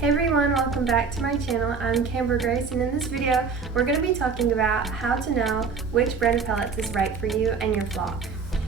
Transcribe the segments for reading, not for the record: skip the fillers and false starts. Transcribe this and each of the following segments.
Hey everyone, welcome back to my channel. I'm Camber Grace, and in this video we're going to be talking about how to know which brand of pellets is right for you and your flock.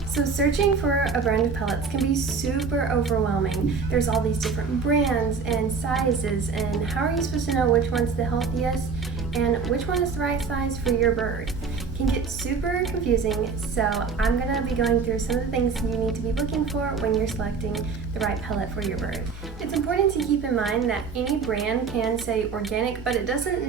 So searching for a brand of pellets can be super overwhelming. There's all these different brands and sizes, and how are you supposed to know which one's the healthiest and which one is the right size for your bird? It can get super confusing, so I'm going to be going through some of the things you need to be looking for when you're selecting the right pellet for your bird. It's important to keep in mind that any brand can say organic, but it doesn't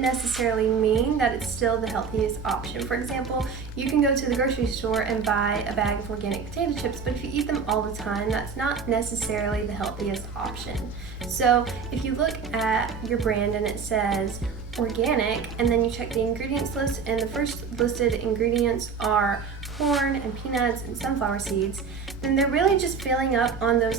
necessarily mean that it's still the healthiest option. For example, you can go to the grocery store and buy a bag of organic potato chips, but if you eat them all the time, that's not necessarily the healthiest option. So if you look at your brand and it says organic, and then you check the ingredients list, and the first listed ingredients are corn and peanuts and sunflower seeds, then they're really just filling up on those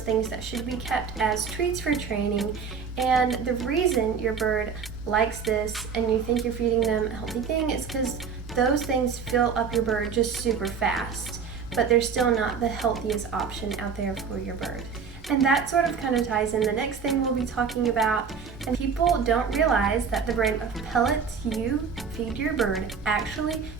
things that should be kept as treats for training. And the reason your bird likes this and you think you're feeding them a healthy thing is because those things fill up your bird just super fast, but they're still not the healthiest option out there for your bird. And that sort of kind of ties in the next thing we'll be talking about. And people don't realize that the brand of pellets you feed your bird actually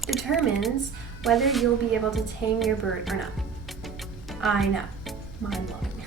determines whether you'll be able to tame your bird or not. I know, mind-blowing.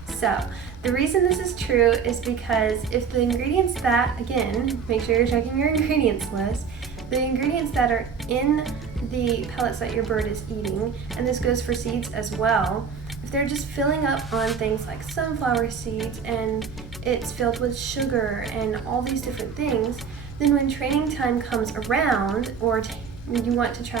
So the reason this is true is because if the ingredients that, again, make sure you're checking your ingredients list, the ingredients that are in the pellets that your bird is eating, and this goes for seeds as well, if they're just filling up on things like sunflower seeds and it's filled with sugar and all these different things, then when training time comes around, or you want to try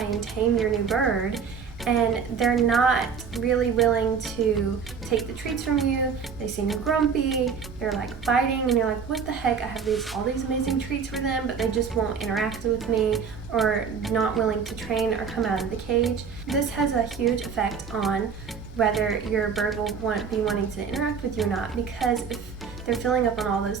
and tame your new bird, and they're not really willing to take the treats from you, they seem grumpy, they're like biting, and you're like, what the heck, I have all these amazing treats for them, but they just won't interact with me, or not willing to train or come out of the cage. This has a huge effect on whether your bird will be wanting to interact with you or not, because if they're filling up on all those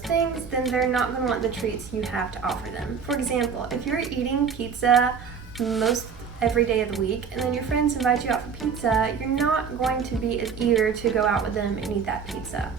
things, then they're not going to want the treats you have to offer them. For example, if you're eating pizza most every day of the week, and then your friends invite you out for pizza, you're not going to be as eager to go out with them and eat that pizza.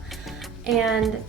And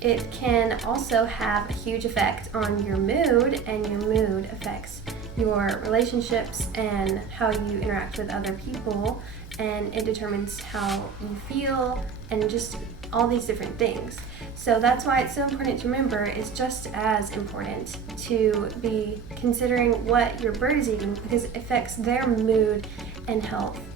it can also have a huge effect on your mood, and your mood affects your relationships and how you interact with other people, and it determines how you feel and just all these different things. So that's why it's so important to remember, it's just as important to be considering what your bird is eating, because it affects their mood and health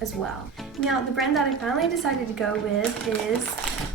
as well. Now, the brand that I finally decided to go with is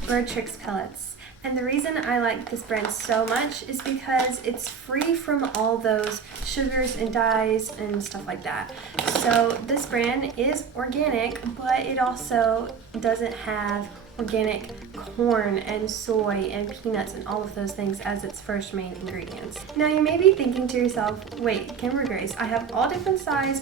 Bird Tricks Pellets. And the reason I like this brand so much is because it's free from all those sugars and dyes and stuff like that. So this brand is organic, but it also doesn't have organic corn and soy and peanuts and all of those things as its first main ingredients. Now you may be thinking to yourself, wait, Camber Grace, I have all different size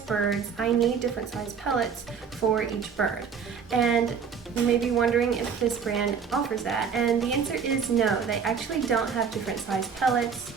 birds, I need different size pellets for each bird. And you may be wondering if this brand offers that, and the answer is no, they actually don't have different size pellets.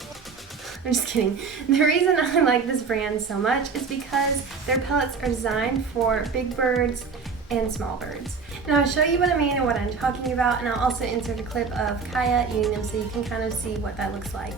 I'm just kidding. The reason I like this brand so much is because their pellets are designed for big birds and small birds. Now I'll show you what I mean and what I'm talking about, and I'll also insert a clip of Kaya eating them so you can kind of see what that looks like.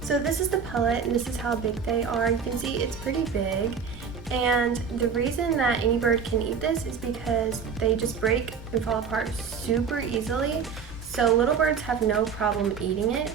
So this is the pellet, and this is how big they are. You can see it's pretty big, and the reason that any bird can eat this is because they just break and fall apart super easily. So little birds have no problem eating it,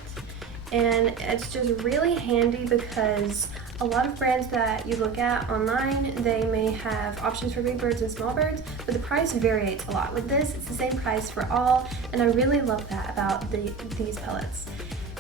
and it's just really handy because a lot of brands that you look at online, they may have options for big birds and small birds, but the price varies a lot. With this, it's the same price for all, and I really love that about these pellets.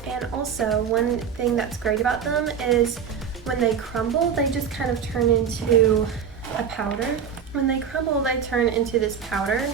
And also, one thing that's great about them is when they crumble, they just kind of turn into a powder. When they crumble, they turn into this powder.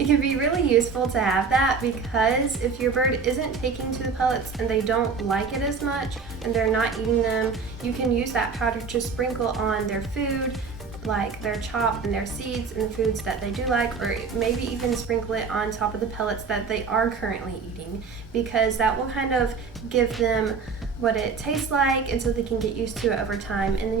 It can be really useful to have that, because if your bird isn't taking to the pellets and they don't like it as much and they're not eating them, you can use that powder to sprinkle on their food, like their chop and their seeds and the foods that they do like, or maybe even sprinkle it on top of the pellets that they are currently eating, because that will kind of give them what it tastes like, and so they can get used to it over time, and then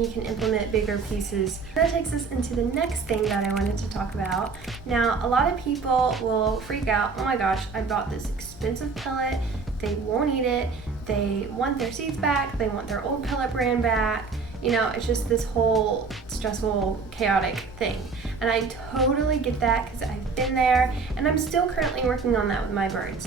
you can implement bigger pieces. That takes us into the next thing that I wanted to talk about. Now, a lot of people will freak out, oh my gosh, I bought this expensive pellet, they won't eat it, they want their seeds back, they want their old pellet brand back. You know, it's just this whole stressful, chaotic thing. And I totally get that because I've been there, and I'm still currently working on that with my birds.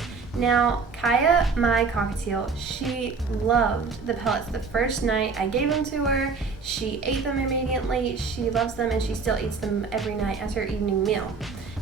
Now, Kaya, my cockatiel, she loved the pellets the first night I gave them to her. She ate them immediately. She loves them, and she still eats them every night as her evening meal.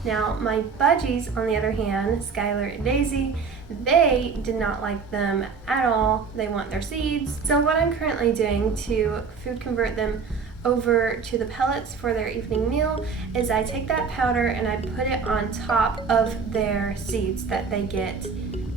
Now, my budgies, on the other hand, Skylar and Daisy, they did not like them at all. They want their seeds. So what I'm currently doing to food convert them over to the pellets for their evening meal is I take that powder and I put it on top of their seeds that they get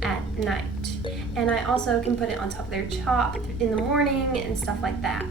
at night. And I also can put it on top of their chop in the morning and stuff like that.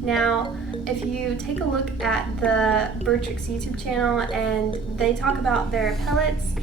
Now, if you take a look at the Bird Tricks YouTube channel and they talk about their pellets,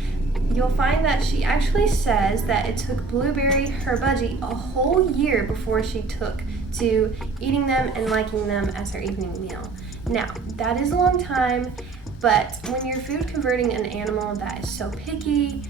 you'll find that she actually says that it took Blueberry, her budgie, a whole year before she took to eating them and liking them as her evening meal. Now, that is a long time, but when you're food converting an animal that is so picky,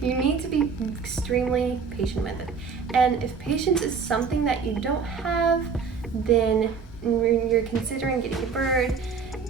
you need to be extremely patient with it. And if patience is something that you don't have, then when you're considering getting a bird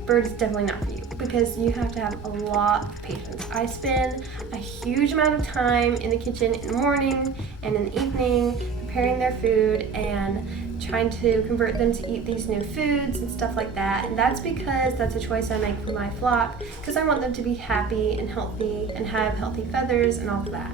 is definitely not for you, because you have to have a lot of patience. I spend a huge amount of time in the kitchen in the morning and in the evening preparing their food and trying to convert them to eat these new foods and stuff like that. And that's because that's a choice I make for my flock, because I want them to be happy and healthy and have healthy feathers and all of that.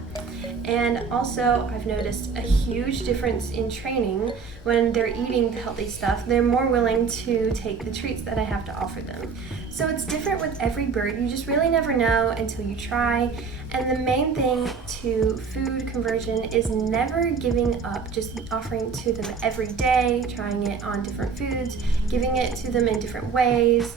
And also, I've noticed a huge difference in training when they're eating the healthy stuff. They're more willing to take the treats that I have to offer them. So it's different with every bird. You just really never know until you try. And the main thing to food conversion is never giving up, just offering to them every day, trying it on different foods, giving it to them in different ways,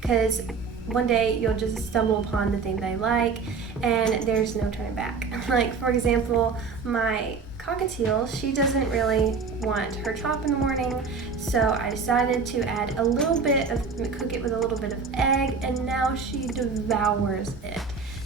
because one day you'll just stumble upon the thing they like and there's no turning back. Like, for example, my cockatiel, she doesn't really want her chop in the morning, so I decided to add a little bit of, cook it with a little bit of egg, and now she devours it.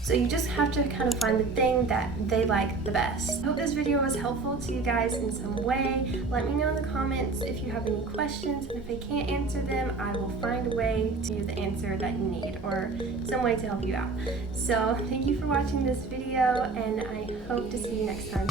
So you just have to kind of find the thing that they like the best. I hope this video was helpful to you guys in some way. Let me know in the comments if you have any questions, and if I can't answer them, I will find a way to give you the answer that you need, or some way to help you out. So thank you for watching this video, and I hope to see you next time.